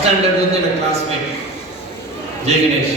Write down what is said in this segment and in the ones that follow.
ஸ்டாண்டர்ட்லேருந்து எனக்கு கிளாஸ்மேட் ஜெயகணேஷ்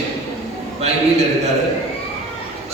வங்கியில் இருக்காரு.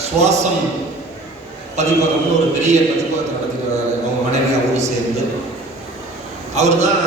சுவாசம் பதிப்பகம்னு ஒரு பெரிய பதிப்பகத்தை நடத்துகிறாரு அவங்க மனைவி அவரும் சேர்ந்து. அவர் தான்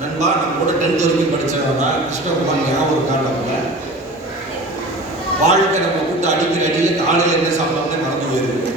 நண்பா நம்ம கூட 10th வரைக்கும் படித்தவங்க கிருஷ்ணகுமார் ஞாபகம் ஒரு காலத்தில் வாழ்க்கை நம்ம கூட்ட அடிக்கிற அடியில் காலையில் என்ன சாப்பிடாம மறந்து போயிருக்கு.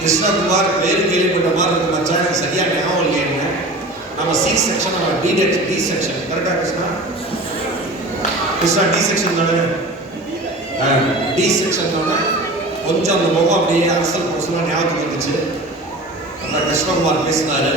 கிருஷ்ணகுமார் பேர் கேள்விப்பட்ட மாதிரி இருக்கு மச்சா, எனக்கு சரியா ஞாபகம் இல்லைன்னு. நம்ம சி செக்ஷன் நம்ம டி செக்ஷன் கரெக்டாக கிருஷ்ணா டி செக்ஷன் தானே? டி செக்ஷன் தானே. கொஞ்சம் அந்த முகம் அப்படியே அரசல் பரசலாக ஞாபகத்துக்கு வந்துச்சு. அப்புறம் கிருஷ்ணகுமார் பேசினாரு.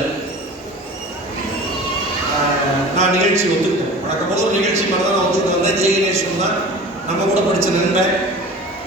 நான் நிகழ்ச்சி ஒத்துக்கிட்டேன். வழக்கம்போது ஒரு நிகழ்ச்சி மாதிரி தான் நான் ஒத்துக்கிட்டு வந்தேன். ஜெயகணேஷன் தான் நம்ம கூட படித்த நண்பன்,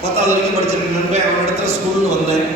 10th வரைக்கும் படித்த நண்பன். அவன் இடத்துல ஸ்கூல்னு வந்தேன்.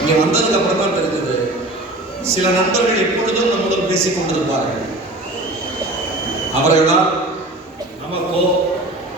இங்கே வந்ததுக்கு அப்புறம் தான் தெரிஞ்சது சில நண்பர்கள் எப்பொழுதும் நம்முடன் பேசிக் கொண்டிருப்பார்கள். அவர்களால் நமக்கோ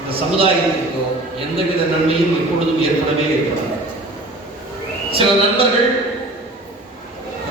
இந்த சமுதாயத்திற்கோ எந்தவித நன்மையும் எப்பொழுதும் ஏற்படவே ஏற்படாது. சில நண்பர்கள்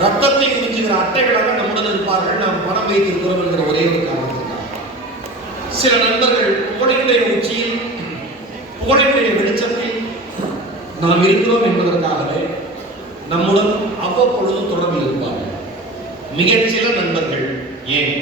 ரத்தத்தை குடிக்கிற அட்டைகளாக நம்முடன் இருப்பார்கள். நாம் பணம் வைத்திருக்கிறோம் என்கிற ஒரே ஒரு காரணத்திற்காக. சில நண்பர்கள் புகழினுடைய உச்சியில் புகழினுடைய வெளிச்சத்தில் நாம் இருக்கிறோம் என்பதற்காகவே நம்முடன் அவ்வப்பொழுது தொடர்பில் இருப்பார்கள். மிகச்சில நண்பர்கள் ஏன்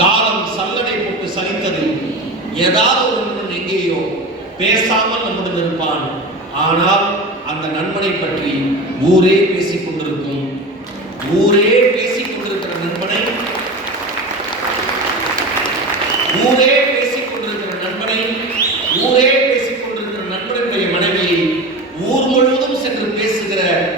காலம் சல்லடை போட்டு சலித்ததில் ஏதாவது ஒரு நண்பன் எங்கேயோ பேசாமல் நம்முடன் இருப்பான். ஆனால் அந்த நண்பனை பற்றி ஊரே பேசிக் கொண்டிருக்கும், ஊரே